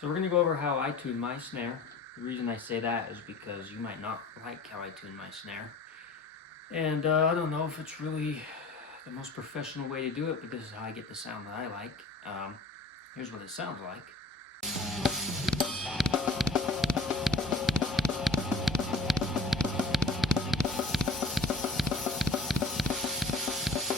So we're going to go over how I tune my snare. The reason I say that is because you might not like how I tune my snare. And I don't know if it's really the most professional way to do it, but this is how I get the sound that I like. Here's what it sounds like.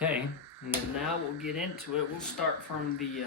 Okay, and then now we'll get into it. We'll start from the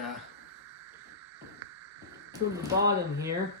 bottom here.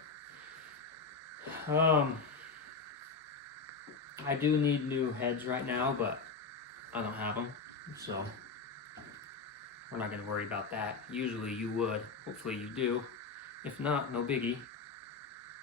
I do need new heads right now, but I don't have them, so we're not going to worry about that. Usually you would. Hopefully you do. If not, no biggie.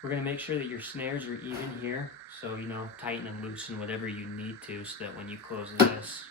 We're going to make sure that your snares are even here, so tighten and loosen whatever you need to, so that when you close this,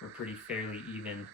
we're pretty fairly even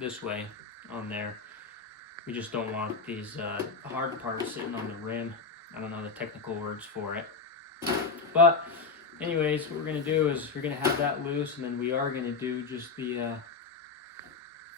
this way on there. We just don't want these hard parts sitting on the rim. I don't know the technical words for it. But anyways, what we're going to do is we're going to have that loose, and then we are going to do just the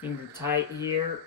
finger tight here.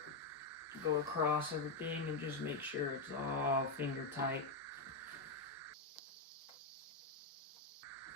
Go across everything and just make sure it's all finger tight.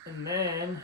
And then,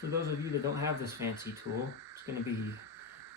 for those of you that don't have this fancy tool, it's going to be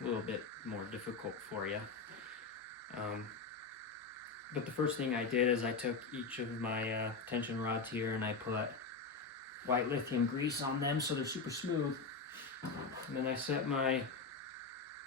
a little bit more difficult for you. But the first thing I did is I took each of my tension rods here and I put white lithium grease on them so they're super smooth. And then I set my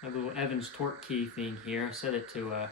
little Evans torque key thing here. I set it to a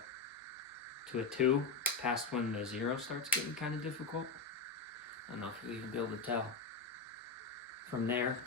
2, past when the 0 starts getting kind of difficult. I don't know if you'll even be able to tell from there.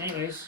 Anyways,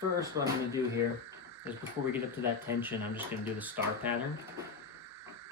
first what I'm going to do here is, before we get up to that tension, I'm just going to do the star pattern,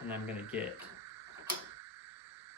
and I'm going to get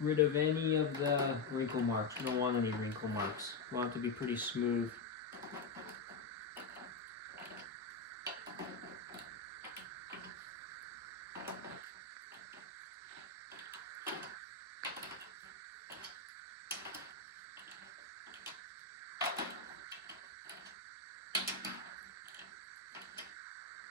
rid of any of the wrinkle marks. We don't want any wrinkle marks. We want it to be pretty smooth.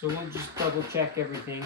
So we'll just double check everything.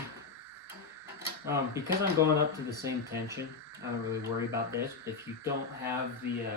Because I'm going up to the same tension, I don't really worry about this. But if you don't have the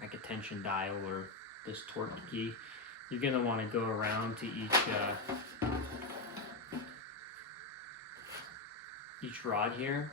like a tension dial or this torque key, you're gonna want to go around to each rod here.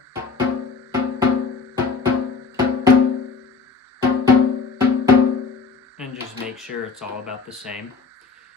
And just make sure it's all about the same.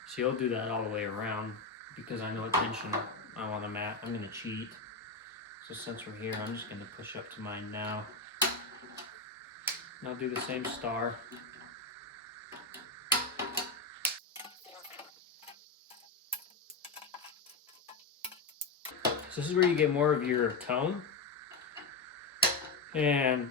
So you'll do that all the way around. Because I know what tension I want them at, I'm going to cheat. So since we're here, I'm just going to push up to mine now. And I'll do the same star. So this is where you get more of your tone. And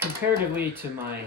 comparatively to my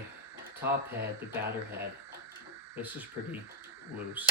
top head, the batter head, this is pretty loose.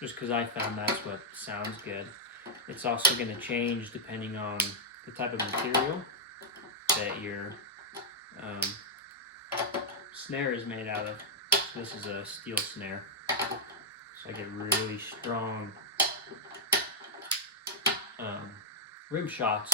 Just because I found that's what sounds good. It's also going to change depending on the type of material that your snare is made out of. So this is a steel snare. So I get really strong rim shots.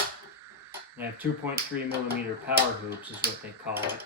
And I have 2.3 millimeter power hoops is what they call it.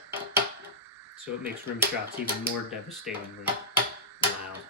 So it makes rim shots even more devastatingly loud.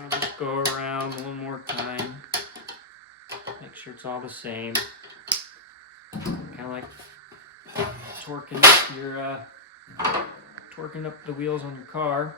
I'll just go around one more time. Make sure it's all the same. Kind of like torquing up the wheels on your car.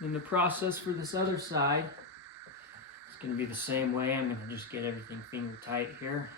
Then the process for this other side is going to be the same way. I'm going to just get everything finger tight here.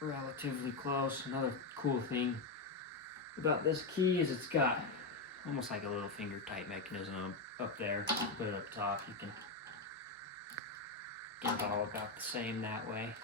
Relatively close. Another cool thing about this key is it's got almost like a little finger tight mechanism up there. Put it up top. You can get it all about the same that way.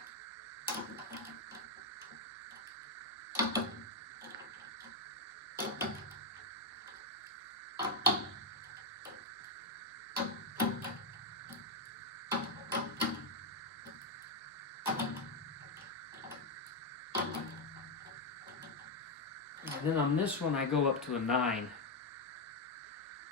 And then on this one I go up to a 9.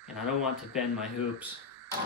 And I don't want to bend my hoops, so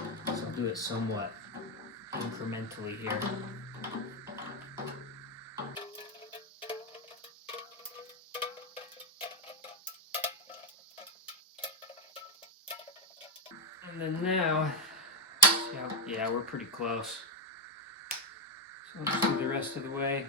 I'll do it somewhat incrementally here. And then now, yeah, we're pretty close. So I'll just do the rest of the way.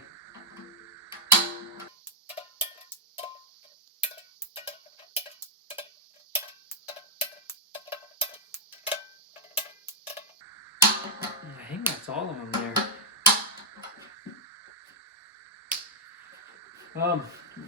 I think that's all of them there.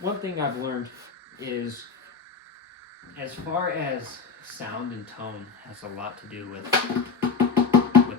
One thing I've learned is, as far as sound and tone has a lot to do with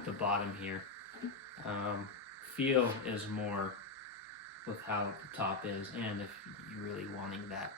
the bottom here. Feel is more with how the top is, and if you're really wanting that,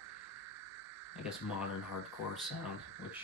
I guess, modern hardcore sound, which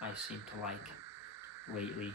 I seem to like lately.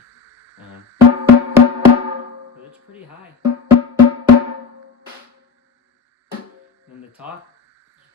But it's pretty high. And the top,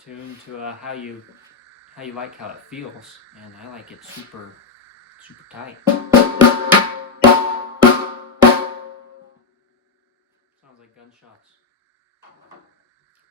you tune to how you like how it feels, and I like it super tight. Sounds like gunshots.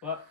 But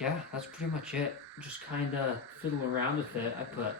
yeah, that's pretty much it. Just kind of fiddle around with it. I put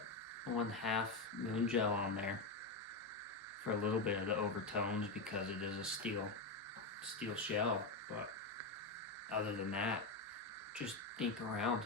1/2 moon gel on there for a little bit of the overtones because it is a steel shell. But other than that, just think around,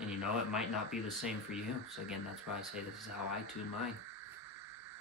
and it might not be the same for you. So again, that's why I say this is how I tune mine.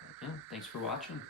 But, yeah, thanks for watching.